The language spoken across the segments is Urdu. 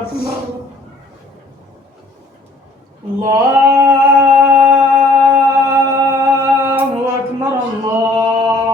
أكبر الله أكبر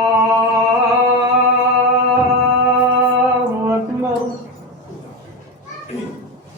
الله أكبر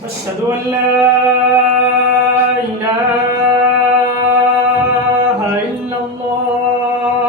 أشهد أن لا إله إلا الله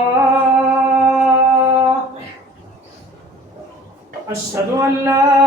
أشهد أن لا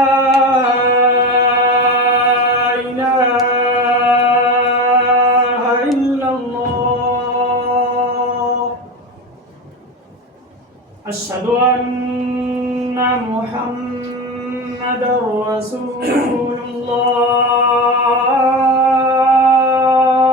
أشهد أن محمدًا رسول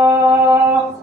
الله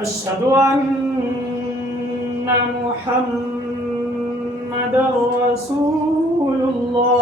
أشهد أن محمدًا رسول الله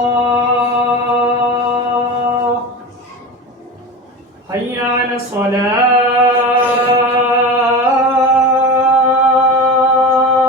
حي على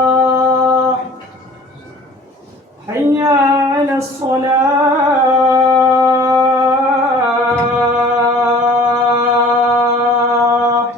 الصلاة حي على الصلاة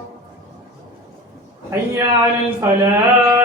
حي على الفلاح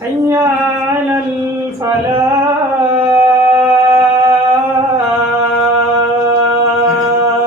حي على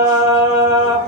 الفلاح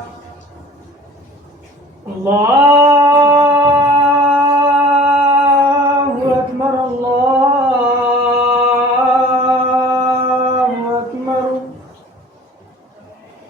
الله أكبر الله أكبر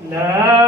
لا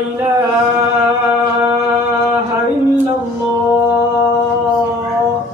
إله إلا الله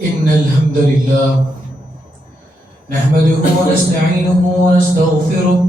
إن الحمد لله نحمده ونستعينه ونستغفره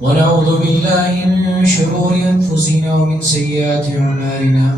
ونعوذ بالله من شرور أنفسنا ومن سيئات أعمالنا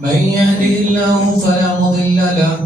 من يهده الله فلا مضل له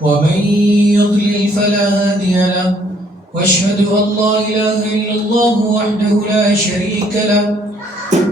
ومن يضلل فلا هادي له وأشهد أن لا إله إلا الله وحده لا شريك له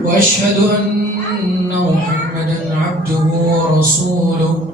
وأشهد أن محمدا عبده ورسوله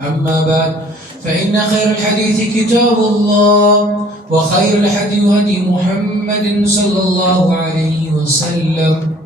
أما بعد فإن خير الحديث كتاب الله وخير الهدي هدي محمد صلى الله عليه وسلم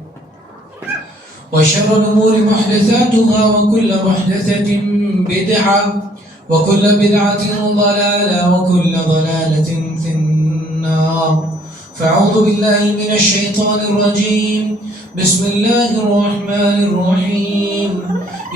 وشر الأمور محدثاتها وكل محدثة بدعة وكل بدعة ضلالة وكل ضلالة في النار فأعوذ بالله من الشيطان الرجيم بسم الله الرحمن الرحيم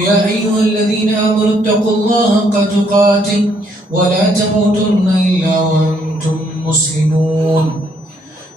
يا أيها الذين آمنوا اتقوا الله حق تقاته ولا تموتن إلا وأنتم مسلمون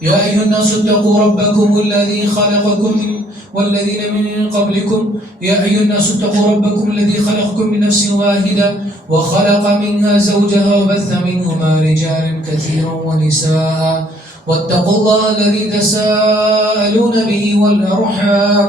يا أيها الناس اتقوا ربكم الذي خلقكم والذين من قبلكم يا أيها الناس اتقوا ربكم الذي خلقكم من نفس واحدة وخلق منها زوجها وبث منهما رجالا كثيرا ونساء واتقوا الله الذي تساءلون به والأرحام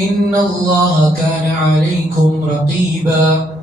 إن الله كان عليكم رقيبا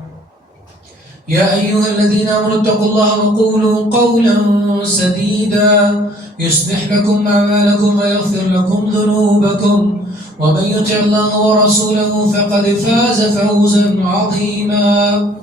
يا أيها الذين آمنوا اتقوا الله وقولوا قولا سديدا يصلح لكم أعمالكم ويغفر لكم ذنوبكم ومن يطع الله ورسوله فقد فاز فوزا عظيما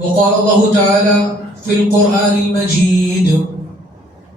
وقال الله تعالى في القرآن المجيد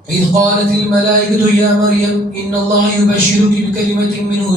إذ قالت الملائكة يا مريم إن الله يبشرك بكلمة منه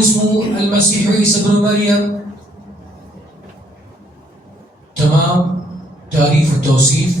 اسمه المسيح عيسى بن مريم تمام تعریف و توصیف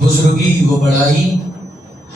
بزرگی و بڑائی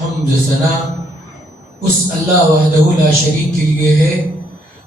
حمد ثنا اس اللہ وحدہ لا شریک کے لیے ہے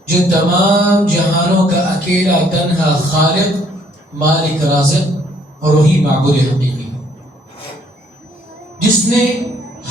جو تمام جہانوں کا اکیلا تنہا خالق مالک رازق اور وہی معبود حقیقی جس نے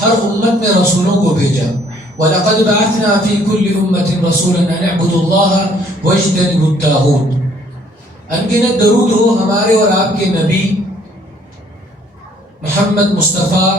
ہر امت میں رسولوں کو بھیجا وَلَقَدْ بَعَثْنَا فِي كُلِّ أُمَّةٍ رَسُولًا أَنِ اعْبُدُوا اللَّهَ وَاجْتَنِبُوا الطَّاغُوتَ انگنت درود ہو ہمارے اور آپ کے نبی محمد مصطفیٰ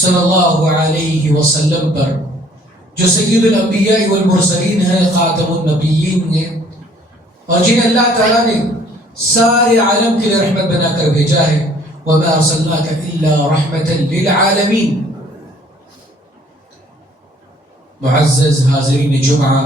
صلی اللہ علیہ وسلم پر جو سید الانبیاء والمرسلین ہیں، خاتم النبیین ہیں، اور جنہیں اللہ تعالیٰ نے سارے عالم کے لیے رحمت بنا کر بھیجا ہے. وَمَا أَرْسَلْنَاكَ إِلَّا رَحْمَةً لِلْعَالَمِينَ. معزز حاضرین جمعہ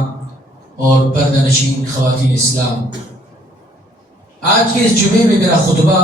اور پردہ نشین خواتین اسلام، آج کے اس جمعے میں میرا خطبہ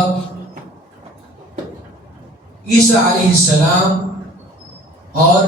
عیسیٰ علیہ السلام اور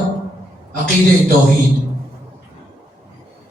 عقیدہ توحید.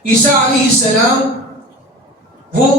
عیسیٰ علیہ السلام وہ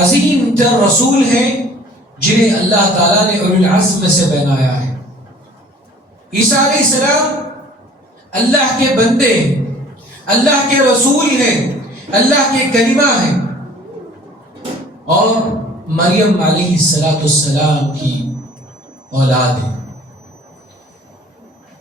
عظیم تر رسول ہیں جنہیں اللہ تعالیٰ نے اولو العزم سے بنایا ہے. عیسیٰ علیہ السلام اللہ کے بندے ہیں، اللہ کے رسول ہیں، اللہ کے کلمہ ہیں، اور مریم علیہ السلام کی اولاد ہیں.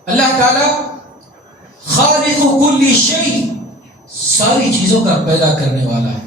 اللہ تعالیٰ خالق کل شیء، ساری چیزوں کا پیدا کرنے والا ہے.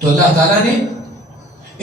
تو اللہ تعالیٰ نے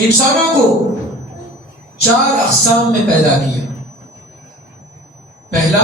انسانوں کو 4 اقسام میں پیدا کیا. پہلا،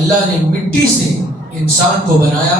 اللہ نے مٹی سے انسان کو بنایا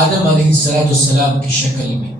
آدم علیہ السلام کی شکل میں.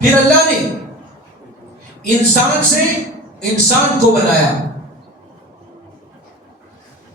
پھر اللہ نے انسان سے انسان کو بنایا.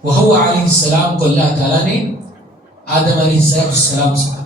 وہ علیہ السلام کو اللہ تعالیٰ نے آدم علیہ السلام سے بنایا.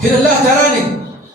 پھر اللہ تعالیٰ نے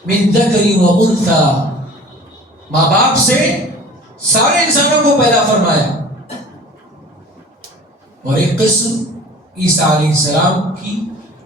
من ذکر و انثی، ماں باپ سے سارے انسانوں کو پیدا فرمایا. اور ایک قسم عیسیٰ علیہ السلام کی،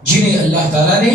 جنہیں اللہ تعالیٰ نے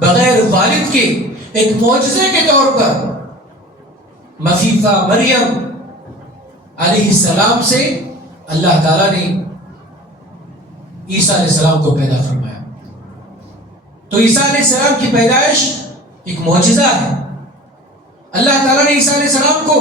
بغیر والد کے ایک معجزے کے طور پر مفیفہ مریم علیہ السلام سے اللہ تعالیٰ نے عیسیٰ علیہ السلام کو پیدا فرمایا. تو عیسیٰ علیہ السلام کی پیدائش ایک معجزہ ہے. اللہ تعالیٰ نے عیسیٰ علیہ السلام کو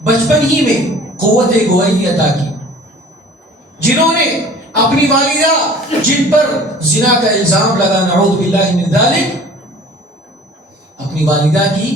بچپن ہی میں قوت گوئی عطا کی. جنہوں نے اپنی والدہ جن پر زنا کا الزام لگا، نعوذ باللہ من ذالک، اپنی والدہ کی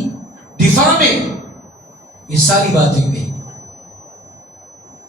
دفاع میں یہ ساری باتیں کہی.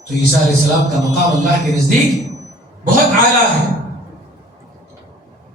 تو عیسیٰ علیہ السلام کا مقام اللہ کے نزدیک بہت اعلیٰ ہے.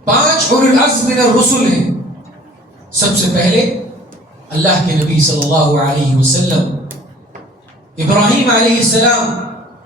5 اولو العزم من الرسل ہیں. سب سے پہلے اللہ کے نبی صلی اللہ علیہ وسلم، ابراہیم علیہ السلام،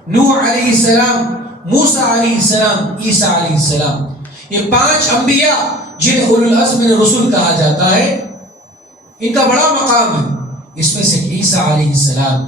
نوح علیہ السلام، موسیٰ علیہ السلام، عیسیٰ علیہ السلام. یہ 5 انبیاء جنہیں اولو العزم من الرسل کہا جاتا ہے، ان کا بڑا مقام ہے. اس میں سے عیسیٰ علیہ السلام.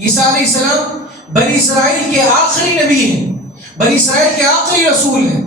عیسیٰ علیہ السلام بنی اسرائیل کے آخری نبی ہیں، بنی اسرائیل کے آخری رسول ہیں.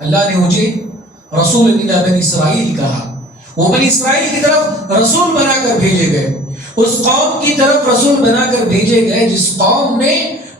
اللہ نے مجھے رسول الی بنی اسرائیل کہا. وہ بنی اسرائیل کی طرف رسول بنا کر بھیجے گئے، اس قوم کی طرف رسول بنا کر بھیجے گئے جس قوم نے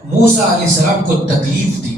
موسیٰ علیہ السلام کو تکلیف دی،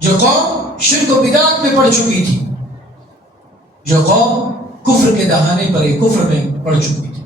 جو قوم شرک و بدعت میں پڑ چکی تھی، جو قوم کفر کے دہانے پر کفر میں پڑ چکی تھی.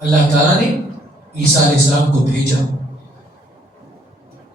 اللہ تعالیٰ نے عیسیٰ علیہ السلام کو بھیجا،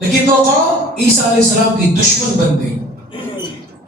لیکن وہ قوم عیسیٰ علیہ السلام کی دشمن بن گئی.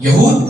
یہود،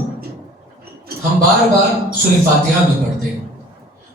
ہم بار بار سورہ فاتحہ میں پڑھتے ہیں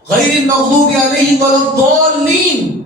غیر المغضوب علیہم ولا الضالین.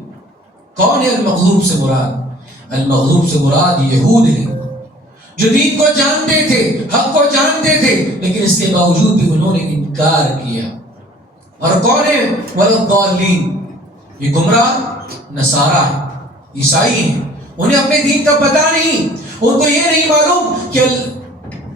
کون ہے المغضوب سے مراد؟ المغضوب سے مراد یہود ہیں، جو دین کو جانتے تھے، حق کو جانتے تھے، لیکن اس کے باوجود بھی انہوں نے انکار کیا. اور کون ہے ولا الضالین؟ یہ گمراہ نصارہ ہیں، عیسائی ہیں. انہیں اپنے دین کا پتہ نہیں، ان کو یہ نہیں معلوم کہ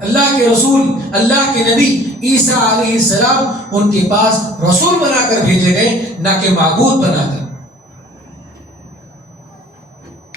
اللہ کے رسول، اللہ کے نبی عیسیٰ علیہ السلام ان کے پاس رسول بنا کر بھیجے گئے، نہ کہ معبود بنا کر.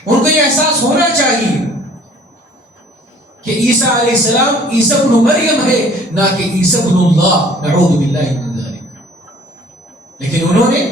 ان کو یہ احساس ہونا چاہیے کہ عیسیٰ علیہ السلام عیسیٰ ابن مریم ہے، نہ کہ عیسیٰ ابن اللہ، نعوذ باللہ من ذالک. لیکن انہوں نے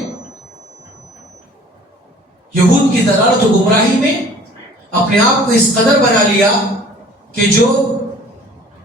یہود کی دلالت و گمراہی میں اپنے آپ کو اس قدر بنا لیا کہ جو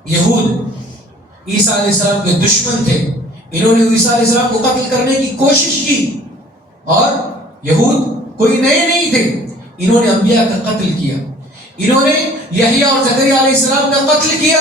یہود عیسیٰ علیہ السلام کے دشمن تھے، انہوں نے عیسیٰ علیہ السلام کو قتل کرنے کی کوشش کی. اور یہود کوئی نئے نہیں تھے، انہوں نے انبیاء کا قتل کیا. انہوں نے یحییٰ اور زکریا علیہ السلام کا قتل کیا.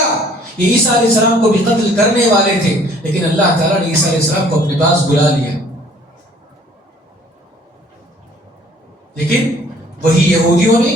یہ عیسیٰ علیہ السلام کو بھی قتل کرنے والے تھے، لیکن اللہ تعالیٰ نے عیسیٰ علیہ السلام کو اپنے پاس بلا لیا. لیکن وہی یہودیوں نے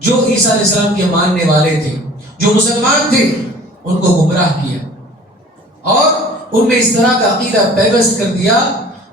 جو عیسیٰ علیہ السلام کے ماننے والے تھے، جو مسلمان تھے، ان کو گمراہ کیا اور ان میں اس طرح کا عقیدہ پیوست کر دیا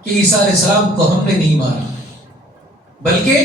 کہ عیسیٰ علیہ السلام کو ہم نے نہیں مارا، بلکہ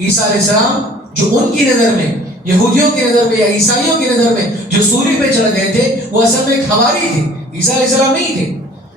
عیسیٰ علیہ السلام جو ان کی نظر میں، یہودیوں کی نظر میں یا عیسائیوں کی نظر میں جو سولی پہ چڑھ گئے تھے، وہ اصل میں ایک حواری تھے، عیسیٰ علیہ السلام نہیں تھے.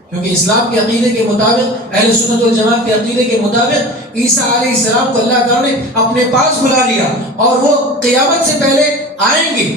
کیونکہ اسلام کے عقیدے کے مطابق، اہل سنت والجماعت کے عقیدے کے مطابق عیسیٰ علیہ السلام کو اللہ تعالیٰ نے اپنے پاس بلا لیا اور وہ قیامت سے پہلے آئیں گے.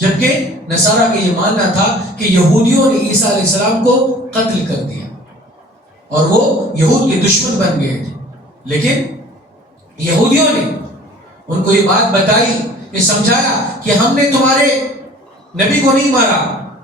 جبکہ نصارہ کا یہ ماننا تھا کہ یہودیوں نے عیسیٰ علیہ السلام کو قتل کر دیا اور وہ یہود کے دشمن بن گئے تھے. لیکن یہودیوں نے ان کو یہ بات بتائی، یہ سمجھایا کہ ہم نے تمہارے نبی کو نہیں مارا،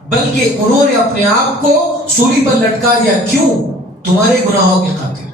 بلکہ انہوں نے اپنے آپ کو سولی پر لٹکا دیا. کیوں؟ تمہارے گناہوں کے خاطر.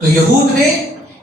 تو یہود نے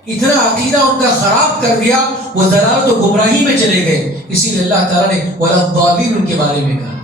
اتنا عقیدہ ان کا خراب کر دیا، وہ ضلالت و گمراہی میں چلے گئے. اسی لیے اللہ تعالیٰ نے وَلَضَّالِّينَ ان کے بارے میں کہا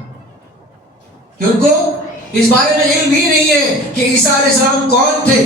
کہ ان کو اس بارے میں علم ہی نہیں ہے کہ عیسیٰ علیہ السلام کون تھے.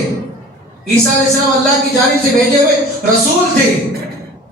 عیسیٰ علیہ السلام اللہ کی جانب سے بھیجے ہوئے رسول تھے،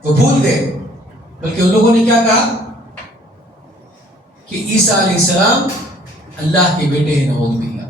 وہ بھول گئے. بلکہ ان لوگوں نے کیا کہا کہ عیسیٰ علیہ السلام اللہ کے بیٹے ہیں. نعوذ باللہ.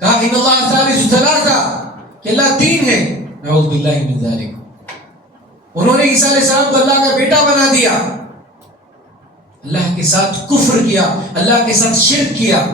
کہا کہ اللہ ثالث ثلاثہ، کہ اللہ تین ہے. نعوذ باللہ من ذالک. انہوں نے عیسیٰ علیہ السلام کو اللہ کا بیٹا بنا دیا، اللہ کے ساتھ کفر کیا، اللہ کے ساتھ شرک کیا.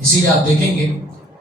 اسی لیے آپ دیکھیں گے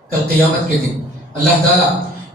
کل قیامت کے دن اللہ تعالیٰ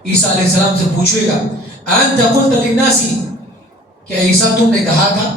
عیسیٰ علیہ السلام سے پوچھے گا انت قلت للناس، کیا عیسیٰ تم نے کہا تھا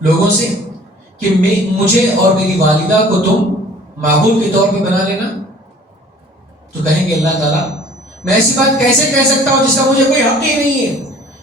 لوگوں سے کہ مجھے اور میری والدہ کو تم معبود کے طور پہ بنا لینا؟ تو کہیں گے اللہ تعالیٰ میں ایسی بات کیسے کہہ سکتا ہوں جس کا مجھے کوئی حق ہی نہیں ہے.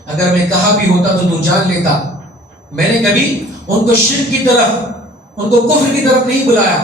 اگر میں کہا بھی ہوتا تو جان لیتا. میں نے کبھی ان کو شرک کی طرف، ان کو کفر کی طرف نہیں بلایا.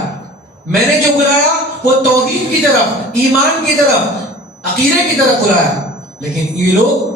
میں نے جو بلایا وہ توحید کی طرف، ایمان کی طرف، عقیدے کی طرف بلایا. لیکن یہ لوگ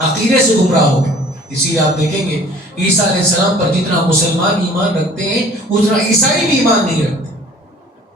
عقیدے سے گمراہ ہو گئے. اسی لیے آپ دیکھیں گے عیسیٰ علیہ السلام پر جتنا مسلمان ایمان رکھتے ہیں اتنا عیسائی بھی ایمان نہیں رکھتے.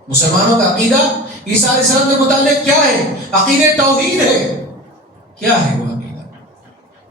مسلمانوں کا عقیدہ عیسیٰ علیہ السلام کے متعلق کیا ہے؟ عقیدہ توحید ہے. کیا ہے وہ عقیدہ؟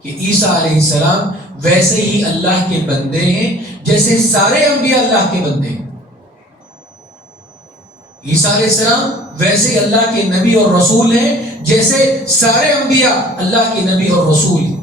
کہ عیسیٰ علیہ السلام ویسے ہی اللہ کے بندے ہیں جیسے سارے انبیاء اللہ کے بندے ہیں. عیسیٰ علیہ السلام ویسے ہی اللہ کے نبی اور رسول ہیں جیسے سارے انبیاء اللہ کے نبی اور رسول ہیں.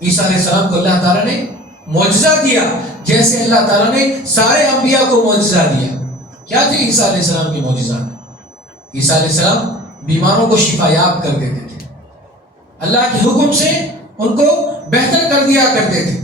عیسیٰ علیہ السلام کو اللہ تعالیٰ نے معجزہ دیا جیسے اللہ تعالیٰ نے سارے انبیاء کو معجزہ دیا. کیا تھے عیسیٰ علیہ السلام کے معجزات؟ عیسیٰ علیہ السلام بیماروں کو شفا یاب کر دیتے تھے، اللہ کے حکم سے ان کو بہتر کر دیا کرتے تھے.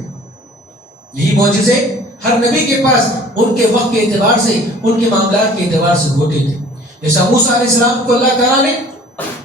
یہی معجزے ہر نبی کے پاس ان کے وقت کے اعتبار سے، ان کے معاملات کے اعتبار سے ہوتے تھے. جیسا موسیٰ علیہ السلام کو اللہ تعالیٰ نے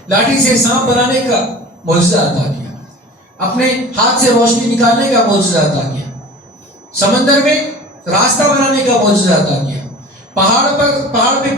لاٹھی سے سانپ بنانے کا معجزہ عطا کیا، اپنے ہاتھ سے روشنی نکالنے کا معجزہ عطا کیا، سمندر میں راستہ بنانے کا معجزہ عطا کیا، پہاڑ پہ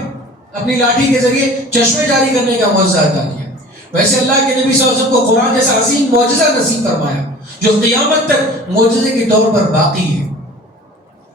اپنی لاٹھی کے ذریعے چشمے جاری کرنے کا معجزہ عطا کیا. ویسے اللہ کے نبی صلی اللہ علیہ وسلم کو قرآن جیسا عظیم معجزہ نصیب فرمایا جو قیامت تک معجزے کے طور پر باقی ہے.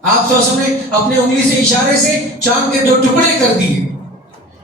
آپ صلی اللہ علیہ وسلم نے اپنے انگلی سے اشارے سے چاند کے 2 ٹکڑے کر دیے.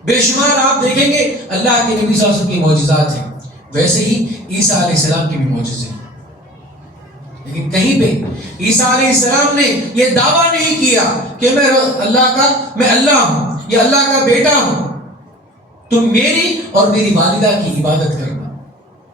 بے شمار آپ دیکھیں گے اللہ کے نبی صلی اللہ علیہ وسلم کی معجزات ہیں. ویسے ہی عیسیٰ علیہ السلام کی بھی معجزے ہیں. لیکن کہیں پہ عیسیٰ علیہ السلام نے یہ دعویٰ نہیں کیا کہ میں اللہ ہوں یا اللہ کا بیٹا ہوں، تم میری اور میری والدہ کی عبادت کرنا.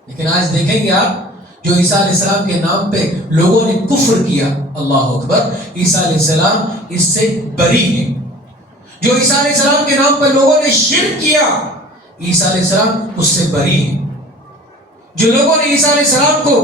لیکن آج دیکھیں گے آپ جو عیسیٰ علیہ السلام کے نام پہ لوگوں نے کفر کیا، اللہ اکبر، عیسیٰ علیہ السلام اس سے بری ہیں. جو عیسیٰ علیہ السلام کے نام پر لوگوں نے شرک کیا، عیسیٰ علیہ السلام اس سے بری ہیں. جو لوگوں نے عیسیٰ علیہ السلام کو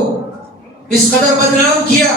اس قدر بدنام کیا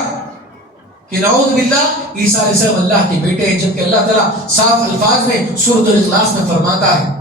کہ نعوذ باللہ عیسیٰ علیہ السلام اللہ کے بیٹے ہیں، جبکہ اللہ تعالیٰ صاف الفاظ میں سورۃ الاخلاص میں فرماتا ہے،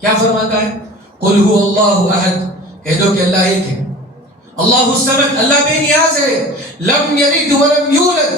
کیا فرماتا ہے؟ قل هو اللہ احد، کہہ دو کہ اللہ ایک ہے. اللہ الصمد، اللہ بے نیاز ہے. لم یلد ولم یولد،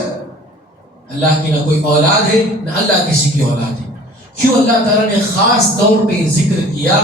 اللہ کی نہ کوئی اولاد ہے نہ اللہ کسی کی اولاد ہے. کیوں اللہ تعالیٰ نے خاص طور پہ ذکر کیا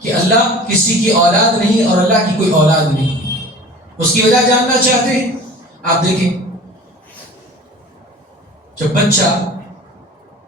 کہ اللہ کسی کی اولاد نہیں اور اللہ کی کوئی اولاد نہیں؟ اس کی وجہ جاننا چاہتے ہیں؟ آپ دیکھیں جب بچہ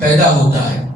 پیدا ہوتا ہے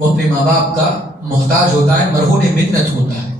وہ اپنے ماں باپ کا محتاج ہوتا ہے، مرہون منت ہوتا ہے.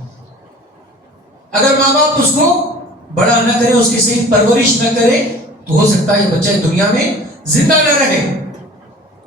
اگر ماں باپ اس کو بڑا نہ کرے، اس کی صحیح پرورش نہ کرے، تو ہو سکتا ہے یہ بچہ دنیا میں زندہ نہ رہے.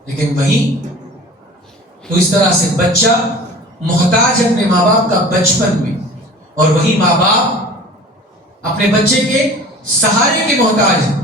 لیکن وہیں تو اس طرح سے بچہ محتاج ہے اپنے ماں باپ کا بچپن میں، اور وہی ماں باپ اپنے بچے کے سہارے کے محتاج ہیں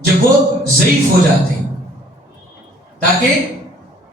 جب وہ ضعیف ہو جاتے ہیں، تاکہ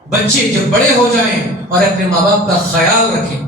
بچے جب بڑے ہو جائیں اور اپنے ماں باپ کا خیال رکھیں.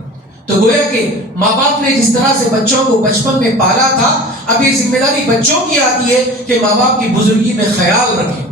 تو گویا کہ ماں باپ نے جس طرح سے بچوں کو بچپن میں پالا تھا، اب یہ ذمہ داری بچوں کی آتی ہے کہ ماں باپ کی بزرگی میں خیال رکھیں.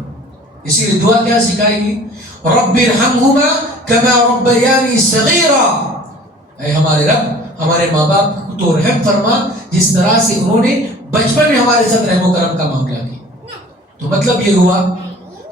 اسی لیے دعا کیا سکھائے گی؟ رب ارحمہما کما ربیانی صغیرا. اے ہمارے رب، ہمارے ماں باپ کو تو رحم فرما جس طرح سے انہوں نے بچپن میں ہمارے ساتھ رحم و کرم کا معاملہ کیا. تو مطلب یہ ہوا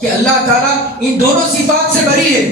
کہ اللہ تعالیٰ ان دونوں صفات سے بری ہے.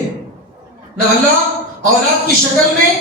نہ اللہ اولاد کی شکل میں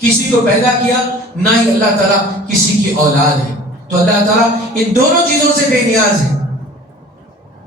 کسی کو پیدا کیا، نہ ہی اللہ تعالیٰ کسی کی اولاد ہے. تو اللہ تعالیٰ ان دونوں چیزوں سے بے نیاز ہے.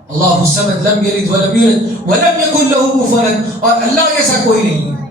اللہ الصمد لم یلد ولم یولد ولم یکن لہ کفوا احد، اور اللہ جیسا کوئی نہیں ہے.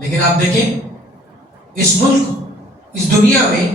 لیکن آپ دیکھیں اس ملک، اس دنیا میں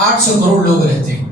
800 کروڑ لوگ رہتے ہیں،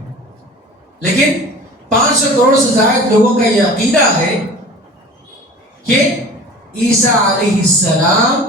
لیکن 500 کروڑ سے زائد لوگوں کا یہ عقیدہ ہے کہ عیسیٰ علیہ السلام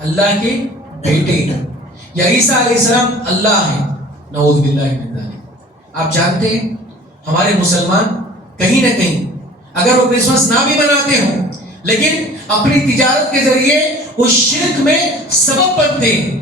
اللہ کے بیٹے ہیں، یا عیسیٰ علیہ السلام اللہ ہیں. نعوذ باللہ من ذلک. آپ جانتے ہیں ہمارے مسلمان کہیں نہ کہیں اگر وہ کرسمس نہ بھی مناتے ہوں، لیکن اپنی تجارت کے ذریعے اس شرک میں سبب بنتے ہیں.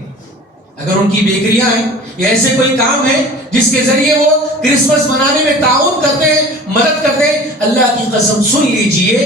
اگر ان کی بیکریاں ہیں یا ایسے کوئی کام ہے جس کے ذریعے وہ کرسمس منانے میں تعاون کرتے ہیں، مدد کرتے ہیں، اللہ کی قسم سن لیجئے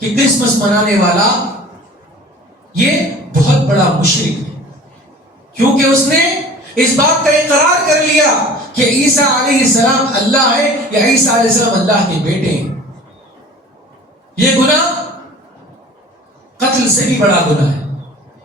کہ کرسمس منانے والا یہ بہت بڑا مشرک ہے، کیونکہ اس نے اس بات کا اقرار کر لیا کہ عیسیٰ علیہ السلام اللہ ہے یا عیسیٰ علیہ السلام اللہ کے بیٹے ہیں. یہ گناہ قتل سے بھی بڑا گناہ ہے،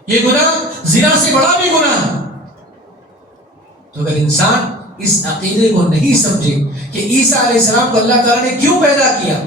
یہ گناہ زنا سے بڑا بھی گناہ ہے. تو اگر انسان اس عقیدے کو نہیں سمجھے کہ عیسیٰ علیہ السلام کو اللہ تعالیٰ نے کیوں پیدا کیا،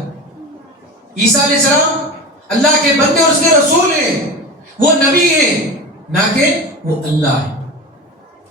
عیسیٰ علیہ السلام اللہ کے بندے اور اس کے رسول ہیں، وہ نبی ہیں، نہ کہ وہ اللہ ہے.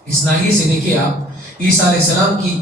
اس ناحیے سے دیکھیے آپ، عیسیٰ علیہ السلام کی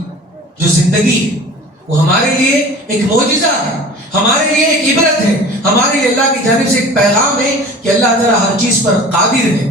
جو زندگی ہے وہ ہمارے لیے ایک معجزہ ہے، ہمارے لیے ایک عبرت ہے، ہمارے لیے اللہ کی جانب سے ایک پیغام ہے کہ اللہ تعالیٰ ہر چیز پر قادر ہے.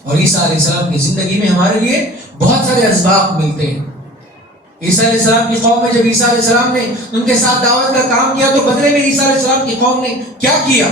اور عیسیٰ علیہ السلام کی زندگی میں ہمارے لیے بہت سارے اسباق ملتے ہیں. عیسیٰ علیہ السلام کی قوم میں جب عیسیٰ علیہ السلام نے ان کے ساتھ دعوت کا کام کیا تو بدلے میں عیسیٰ علیہ السلام کی قوم نے کیا کیا؟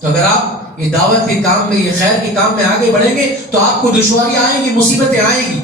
تو اگر آپ یہ دعوت کے کام میں، یہ خیر کے کام میں آگے بڑھیں گے تو آپ کو دشواریاں آئیں گی، مصیبتیں آئیں گی.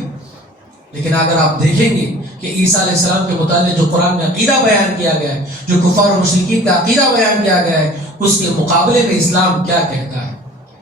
لیکن اگر آپ دیکھیں گے کہ عیسیٰ علیہ السلام کے متعلق جو قرآن میں عقیدہ بیان کیا گیا ہے، جو کفار و مشرکین کا عقیدہ بیان کیا گیا ہے، اس کے مقابلے میں اسلام کیا کہتا ہے؟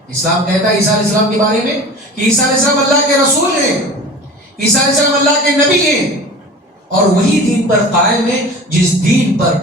اسلام کہتا ہے عیسیٰ علیہ السلام کے بارے میں کہ عیسیٰ علیہ السلام اللہ کے رسول ہیں، عیسیٰ علیہ السلام اللہ کے نبی ہیں، اور وہی دین پر قائم ہے جس دین پر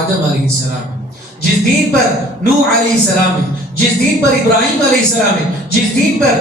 آدم علیہ السلام ہے، جس دین پر نوح علیہ السلام ہے، جس دین پر ابراہیم علیہ السلام ہے، جس دین پر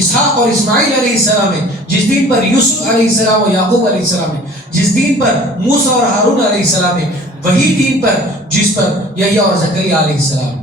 اسحاق اور اسماعیل علیہ السلام ہے، جس دین پر یوسف علیہ السلام اور یعقوب علیہ السلام ہے، جس دین پر موسیٰ اور ہارون علیہ السلام ہے، وہی دین پر جس پر یحییٰ اور زکریا علیہ السلام ہے.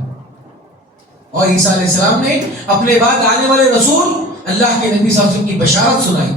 اور عیسیٰ علیہ السلام نے اپنے بعد آنے والے رسول اللہ کے نبی صلی اللہ علیہ وسلم کی بشارت سنائی.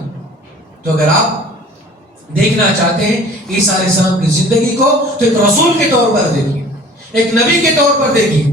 تو اگر آپ دیکھنا چاہتے ہیں عیسیٰ علیہ السلام کی زندگی کو تو ایک رسول کے طور پر دیکھیے، ایک نبی کے طور پر دیکھیے.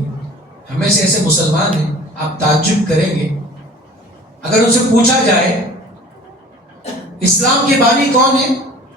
ہمیں سے ایسے مسلمان ہیں، آپ تعجب کریں گے اگر ان سے پوچھا جائے اسلام کے بانی کون ہے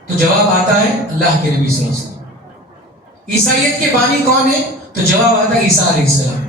تو جواب آتا ہے اللہ کے نبی صلی اللہ علیہ وسلم. عیسائیت کے بانی کون ہے تو جواب آتا ہے عیسیٰ علیہ السلام.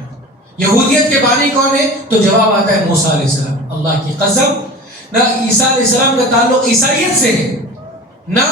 یہودیت کے بانی کون ہے تو جواب آتا ہے موسیٰ علیہ السلام. اللہ کی قسم، نہ عیسیٰ علیہ السلام کا تعلق عیسائیت سے ہے، نہ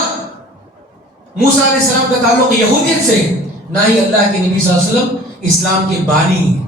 موسیٰ علیہ السلام کا تعلق یہودیت سے ہے، نہ ہی اللہ کے نبی صلی اللہ علیہ وسلم اسلام کے بانی ہیں.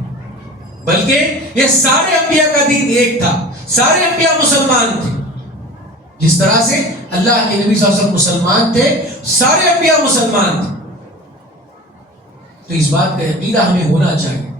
بلکہ یہ سارے انبیاء کا دین ایک تھا، سارے انبیاء مسلمان تھے. جس طرح سے اللہ کے نبی صلی اللہ علیہ وسلم مسلمان تھے، سارے انبیاء مسلمان تھے. تو اس بات کا عقیدہ ہمیں ہونا چاہیے،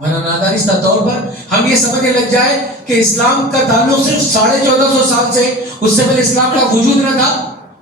ورنہ نادانستہ طور پر ہم یہ سمجھنے لگ جائے کہ اسلام کا تعلق صرف 1450 سال سے، اس سے پہلے اسلام کا وجود نہ تھا،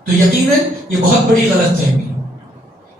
تو یقیناً یہ بہت بڑی غلط فہمی ہے.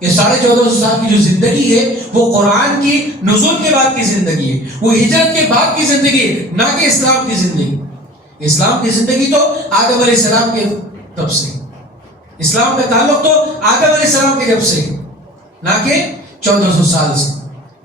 یہ 1450 سال کی جو زندگی ہے وہ قرآن کی نزول کے بعد کی زندگی ہے، وہ ہجرت کے بعد کی زندگی ہے، نہ کہ اسلام کی زندگی۔ اسلام کی زندگی تو آدم علیہ السلام کے تب سے، اسلام کا تعلق تو آدم علیہ السلام کے جب سے، نہ کہ 1400 سال سے۔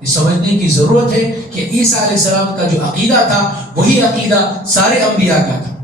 یہ سمجھنے کی ضرورت ہے کہ عیسیٰ علیہ السلام کا جو عقیدہ تھا وہی عقیدہ سارے انبیاء کا تھا۔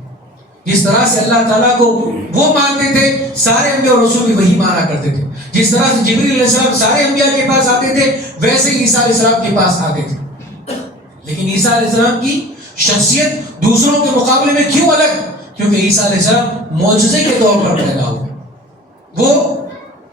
جس طرح سے اللہ تعالیٰ کو وہ مانتے تھے، سارے انبیاء اور رسول بھی وہی مانا کرتے تھے۔ جس طرح سے جبریل علیہ السلام سارے انبیاء کے پاس آتے تھے، ویسے ہی عیسیٰ علیہ السلام کے پاس آتے تھے۔ لیکن عیسیٰ علیہ السلام کی شخصیت دوسروں کے مقابلے میں کیوں الگ؟ کیونکہ عیسیٰ علیہ السلام معجزے کے طور پر پیدا ہوئے، وہ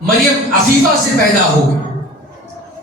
مریم عفیفہ سے پیدا ہوئے۔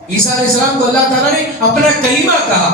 عیسیٰ علیہ السلام کو اللہ تعالیٰ نے اپنا کلمہ کہا،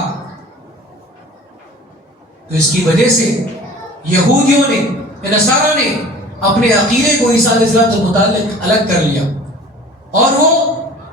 تو اس کی وجہ سے یہودیوں نے، نصارہ نے اپنے عقیدے کو عیسیٰ علیہ السلام سے متعلق الگ کر لیا، اور وہ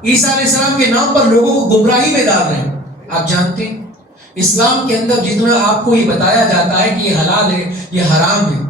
عیسیٰ علیہ السلام کے نام پر لوگوں کو گمراہی میں ڈال رہے ہیں۔ آپ جانتے ہیں اسلام کے اندر جتنا آپ کو یہ بتایا جاتا ہے کہ یہ حلال ہے، یہ حرام ہے،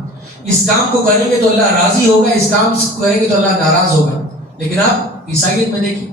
اس کام کو کریں گے تو اللہ راضی ہوگا، اس کام کو کریں گے تو اللہ ناراض ہوگا، لیکن آپ عیسائیت میں دیکھیں،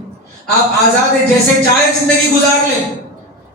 آپ آزاد ہیں، جیسے چاہے زندگی گزار لیں،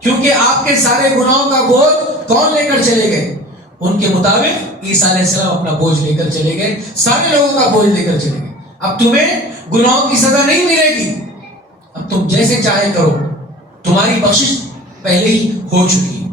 کیونکہ آپ کے سارے گناہوں کا بوجھ کون لے کر چلے گئے؟ ان کے مطابق عیسیٰ علیہ السلام اپنا بوجھ لے کر چلے گئے، سارے لوگوں کا بوجھ لے کر چلے گئے۔ اب تمہیں گناہوں کی سزا نہیں ملے گی، اب تم جیسے چاہے کرو، تمہاری بخشش پہلے ہی ہو چکی ہے۔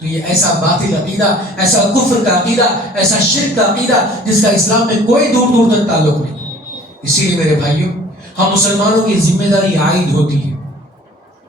تو یہ ایسا باطل عقیدہ، ایسا کفر کا عقیدہ، ایسا شرک کا عقیدہ جس کا اسلام میں کوئی دور دور تک تعلق نہیں۔ اسی لیے میرے بھائیوں، ہم مسلمانوں کی ذمہ داری عائد ہوتی ہے۔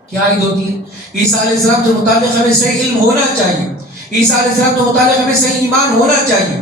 کیا عائد ہوتی ہے؟ عیسیٰ علیہ السلام سے متعلق ہمیں صحیح علم ہونا چاہیے، عیسیٰ علیہ السلام سے متعلق ہمیں صحیح ایمان ہونا چاہیے۔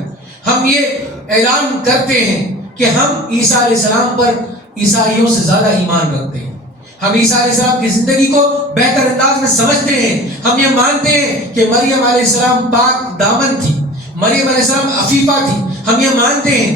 ہم یہ اعلان کرتے ہیں کہ ہم عیسیٰ علیہ السلام پر عیسائیوں سے زیادہ ایمان رکھتے ہیں، ہم عیسیٰ علیہ السلام کی زندگی کو بہتر انداز میں سمجھتے ہیں، ہم یہ مانتے ہیں کہ مریم علیہ السلام پاک دامن تھی، مریم علیہ السلام عفیفہ تھی، ہم یہ مانتے ہیں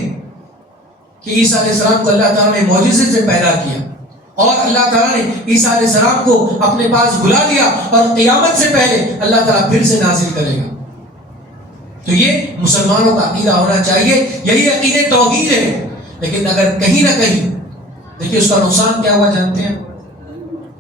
کہ عیسیٰ علیہ السلام کو اللہ تعالیٰ نے معجزے سے پیدا کیا، اور اللہ تعالیٰ نے عیسیٰ علیہ السلام کو اپنے پاس بلا لیا، اور قیامت سے پہلے اللہ تعالیٰ پھر سے نازل کرے گا۔ تو یہ مسلمانوں کا عقیدہ ہونا چاہیے، یہی عقیدہ توحید ہے۔ لیکن اگر کہیں نہ کہیں، دیکھیے اس کا نقصان کیا ہوا جانتے ہیں؟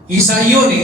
عیسائیوں نے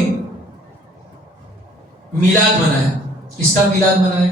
میلاد منایا، کس کا میلاد منایا؟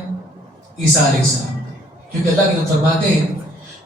عیسیٰ علیہ السلام، کیونکہ اللہ کے فرماتے ہیں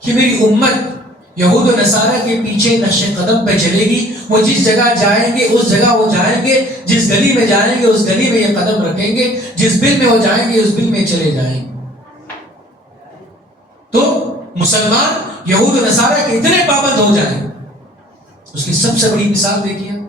کہ میری امت یہود و نصارہ کے پیچھے نقش قدم پہ چلے گی، وہ جس جگہ جائیں گے اس جگہ وہ جائیں گے، جس گلی میں جائیں گے اس گلی میں یہ قدم رکھیں گے، جس بل میں وہ جائیں گے اس بل میں چلے جائیں گے۔ تو مسلمان یہود و نصارہ کے اتنے پابند ہو جائیں، اس کی سب سے بڑی مثال دیکھیے،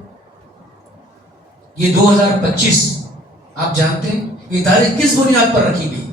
یہ 2025 آپ جانتے ہیں یہ تاریخ کس بنیاد پر رکھی گئی؟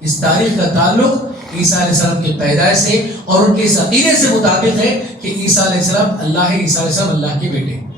اس تاریخ کا تعلق عیسیٰ علیہ السلام کی پیدائش سے اور ان کے اس عقیدے سے مطابق ہے کہ عیسیٰ علیہ السلام اللہ ہے، عیسیٰ علیہ السلام اللہ کے بیٹے ہیں،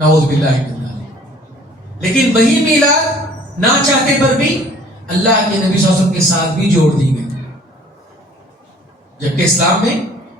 نعوذ باللہ من ذلک۔ لیکن وہی میلاد نہ چاہتے پر بھی اللہ کے نبی صلی اللہ علیہ وسلم کے ساتھ بھی جوڑ دی گئی، جبکہ اسلام میں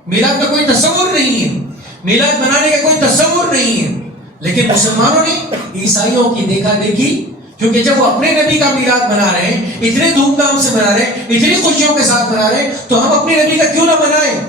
میلاد کا کوئی تصور نہیں ہے، میلاد منانے کا کوئی تصور نہیں ہے۔ لیکن مسلمانوں نے عیسائیوں کی دیکھا دیکھی، کیونکہ جب وہ اپنے نبی کا میلاد منا رہے ہیں، اتنے دھوم دھام سے منا رہے ہیں، اتنی خوشیوں کے ساتھ منا رہے ہیں، تو ہم اپنے نبی کا کیوں نہ منائیں؟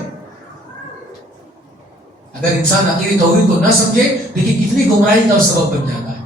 اگر انسان عقیدہ توحید کو نہ سمجھے، دیکھیے کتنی گمراہی کا سبب بن جاتا ہے۔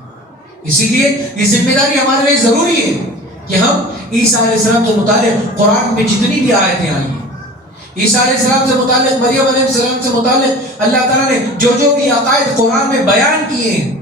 اسی لیے یہ ذمہ داری ہمارے لیے ضروری ہے کہ ہم عیسیٰ علیہ السلام سے متعلق قرآن میں جتنی بھی آیتیں آئی ہیں، عیسیٰ علیہ السلام سے متعلق، مریم علیہ السلام سے متعلق اللہ تعالیٰ نے جو بھی عقائد قرآن میں بیان کیے ہیں،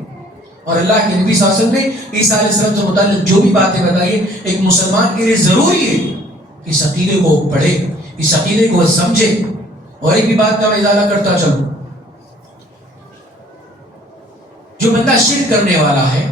اور اللہ کے نبی صلی اللہ علیہ وسلم نے عیسیٰ علیہ السلام سے متعلق جو بھی باتیں بتائی، ایک مسلمان کے لیے ضروری ہے کہ اس عقیدے کو پڑھے، اس عقیدے کو سمجھے۔ اور ایک بھی بات کا میں اضافہ کرتا چلوں، جو بندہ شرک کرنے والا ہے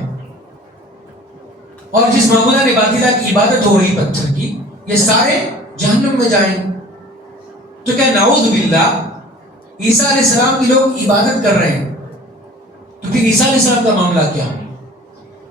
اور جس معبودہ نے باطلہ کی عبادت ہو رہی پتھر کی، یہ سارے جہنم میں جائیں گے۔ تو کیا نعوذ باللہ عیسیٰ علیہ السلام کی لوگ عبادت کر رہے ہیں، تو پھر عیسیٰ علیہ السلام کا معاملہ کیا ہوگا؟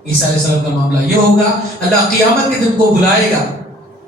عیسیٰ علیہ السلام کا معاملہ یہ ہوگا، اللہ قیامت کے دن کو بلائے گا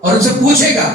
اور ان سے پوچھے گا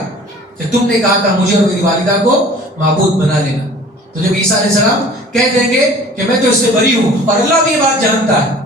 کہ تم نے کہا تھا مجھے اور میری والدہ کو معبود بنا لینا۔ تو جب عیسیٰ علیہ السلام کہہ دیں گے کہ میں تو اس سے بری ہوں اور اللہ بھی یہ بات جانتا ہے،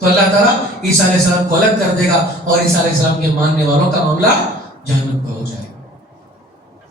تو اللہ تعالیٰ عیسیٰ علیہ السلام کو الگ کر دے گا اور عیسیٰ علیہ السلام کے ماننے والوں کا معاملہ جہنم کا ہو جائے گا۔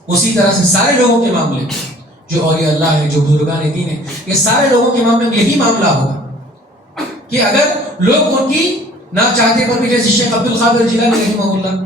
اسی طرح سے سارے لوگوں کے معاملے، جو اولیاء اللہ ہے، جو بزرگان دین ہے، یہ سارے لوگوں کے معاملے میں یہی معاملہ ہوگا کہ اگر لوگ ان کی نہ چاہتے پر بھی، جیسے شیخ عبد القادر جیلانی رحمہ اللہ،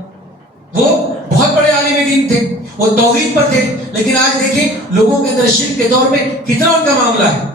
وہ بہت بڑے عالم دین تھے، وہ توحید پر تھے، لیکن آج دیکھیں لوگوں کے اندر شرک کے دور میں کتنا ان کا معاملہ ہے،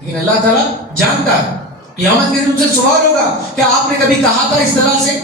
لیکن اللہ تعالیٰ جانتا ہے۔ قیامت کے دن ان سے سوال ہوگا کہ آپ نے کبھی کہا تھا اس طرح سے؟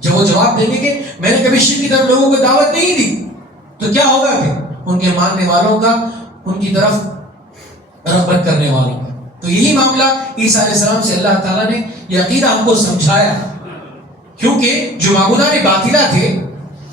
جب وہ جواب دیں گے کہ میں نے کبھی شرک کی طرف لوگوں کو دعوت نہیں دی، تو کیا ہوگا پھر؟ ان کے ماننے والوں کا ان کی طرف رغبت کرنے والوں کا۔ تو یہی معاملہ عیسیٰ علیہ السلام سے اللہ تعالیٰ نے یہ عقیدہ ہم کو سمجھایا، کیونکہ جو معبودان باطلہ تھے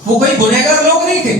وہ کوئی گنہگار لوگ نہیں تھے۔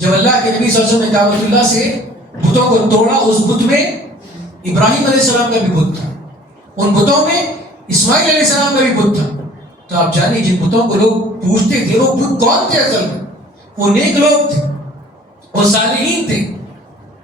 جب اللہ کے نبی صلی اللہ علیہ وسلم نے کعبۃ اللہ سے بتوں کو توڑا، اس بت میں ابراہیم علیہ السلام کا بھی بت تھا، ان بتوں میں اسماعیل علیہ السلام کا بھی بت تھا۔ تو آپ جانیں جن بتوں کو لوگ پوجتے تھے وہ بت کون تھے؟ اصل میں وہ نیک لوگ تھے، وہ صالحین تھے۔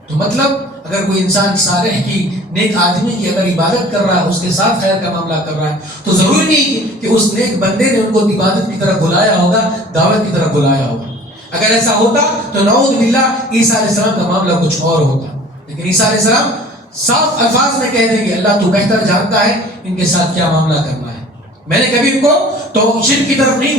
تو مطلب اگر کوئی انسان صالح کی، نیک آدمی کی اگر عبادت کر رہا ہے، اس کے ساتھ خیر کا معاملہ کر رہا ہے، تو ضروری نہیں کہ اس نیک بندے نے ان کو عبادت کی طرف بلایا ہوگا، دعوت کی طرف بلایا ہوگا۔ اگر ایسا ہوتا تو نعوذ باللہ عیسیٰ علیہ السلام کا معاملہ کچھ اور ہوتا، لیکن عیسیٰ علیہ السلام صاف الفاظ میں کہہ دیں گے اللہ تو بہتر جانتا ہے ان کے ساتھ کیا معاملہ کرنا ہے۔ میں نے کبھی ان کو تو شرک کی طرف نہیں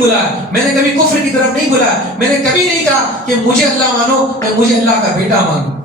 بلایا، میں نے کبھی کفر کی طرف نہیں بلایا، میں نے کبھی نہیں کہا کہ مجھے اللہ مانو یا مجھے اللہ کا بیٹا مانو۔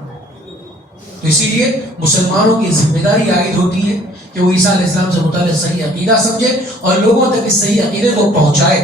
تو اسی لیے مسلمانوں کی ذمہ داری عائد ہوتی ہے کہ وہ عیسیٰ علیہ السلام سے متعلق صحیح عقیدہ سمجھے اور لوگوں تک اس صحیح عقیدے کو پہنچائے۔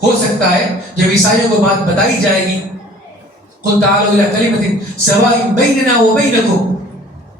ہو سکتا ہے جب عیسائیوں کو بات بتائی جائے گی قل تعالوا الی کلمۃ سواء بیننا وبینکم،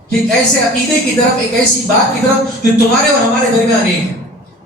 کہ ایک ایسے عقیدے کی طرف، ایک ایسی بات کی طرف جو تمہارے اور ہمارے درمیان ایک ہے،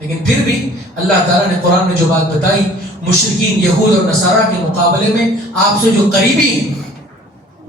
لیکن پھر بھی اللہ تعالیٰ نے قرآن میں جو بات بتائی، مشرکین یہود اور نصارہ کے مقابلے میں آپ سے جو قریبی ہیں،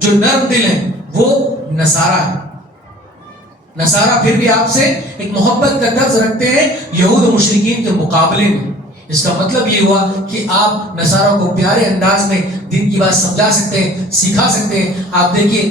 جو نرم دل ہیں، وہ نصارہ ہیں۔ نصارہ پھر بھی آپ سے ایک محبت کا طرز رکھتے ہیں یہود و مشرکین کے مقابلے میں۔ اس کا مطلب یہ ہوا کہ آپ نصارہ کو پیارے انداز میں دین کی بات سمجھا سکتے ہیں، سکھا سکتے ہیں۔ آپ دیکھیے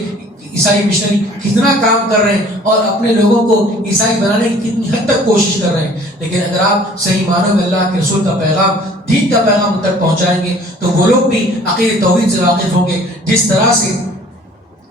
عیسائی مشنری کتنا کام کر رہے ہیں اور اپنے لوگوں کو عیسائی بنانے کی کتنی حد تک کوشش کر رہے ہیں، لیکن اگر آپ صحیح معنوں میں اللہ کے رسول کا پیغام، دین کا پیغام ان تک پہنچائیں گے تو وہ لوگ بھی عقیدہ توحید سے واقف ہوں گے۔ جس طرح سے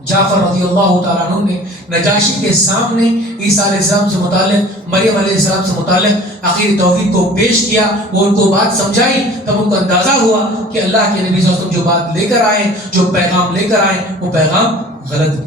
جعفر رضی اللہ تعالیٰ عنہ نے نجاشی کے سامنے عیسیٰ علیہ السلام سے متعلق، مریم علیہ السلام سے متعلق عقیدہ توحید کو پیش کیا، وہ ان کو بات سمجھائی، تب ان کو اندازہ ہوا کہ اللہ کے نبی صلی اللہ علیہ وسلم جو بات لے کر آئے، جو پیغام لے کر آئے، وہ پیغام غلط ہے۔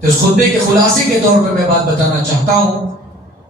تو اس خطبے کے خلاصے کے طور پر میں بات بتانا چاہتا ہوں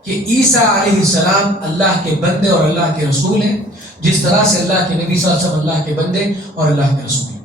کہ عیسیٰ علیہ السلام اللہ کے بندے اور اللہ کے رسول ہیں، جس طرح سے اللہ کے نبی صلی اللہ علیہ وسلم اللہ کے بندے اور اللہ کے رسول ہیں۔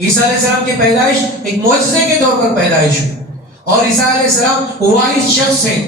عیسیٰ علیہ السلام کی پیدائش ایک معجزے کے طور پر پیدائش ہوئی، اور عیسیٰ علیہ السلام وہ واحد شخص ہیں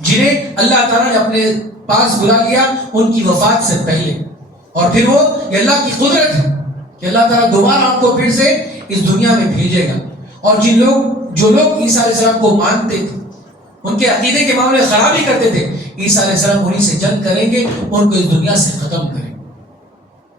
جنہیں اللہ تعالیٰ نے اپنے پاس بلا لیا ان کی وفات سے پہلے، اور پھر وہ یہ اللہ کی قدرت ہے کہ اللہ تعالیٰ دوبارہ ان کو پھر سے اس دنیا میں بھیجے گا۔ اور جو لوگ عیسیٰ علیہ السلام کو مانتے تھے، ان کے عقیدے کے معاملے خرابی کرتے تھے، عیسیٰ علیہ السلام انہیں سے جنگ کریں گے، ان کو اس دنیا سے ختم کریں گے،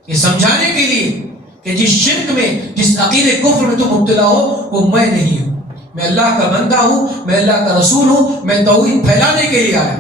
یہ سمجھانے کے لیے کہ جس شرک میں، جس عقیدے کفر میں تم مبتلا ہو وہ میں نہیں ہوں، میں اللہ کا بندہ ہوں، میں اللہ کا رسول ہوں، میں توحید پھیلانے کے لیے آیا۔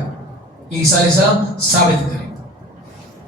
یہ عیسیٰ علیہ السلام ثابت کریں۔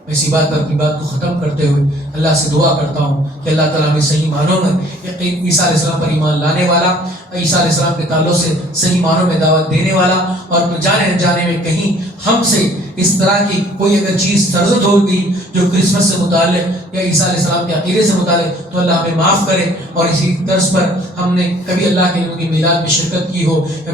میں اسی بات پر اپنی بات کو ختم کرتے ہوئے اللہ سے دعا کرتا ہوں کہ اللہ تعالیٰ ہمیں صحیح معنوں میں عیسیٰ علیہ السلام پر ایمان لانے والا، عیسیٰ علیہ السلام کے تعلق سے صحیح معنوں میں دعوت دینے والا، اور جانے انجانے میں کہیں ہم سے اس طرح کی کوئی اگر چیز سرزد ہو گئی جو کرسمس سے متعلق یا عیسیٰ علیہ السلام کے عقیدے سے متعلق، تو اللہ ہمیں معاف کرے، اور اسی طرز پر ہم نے کبھی اللہ کے نبی کی میلاد میں شرکت کی ہو یا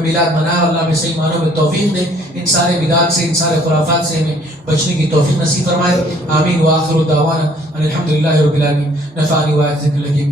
میلاد منایا، اللہ ہمیں صحیح معنوں میں توفیق دے، ان سارے بدعات سے، ان سارے خرافات سے ہمیں بچنے کی توفیق نصیب فرمائے۔ آمین وآخر دعوانا ان الحمد للہ رب العالمین۔ نفعنی وإياکم ذکر الحکیم۔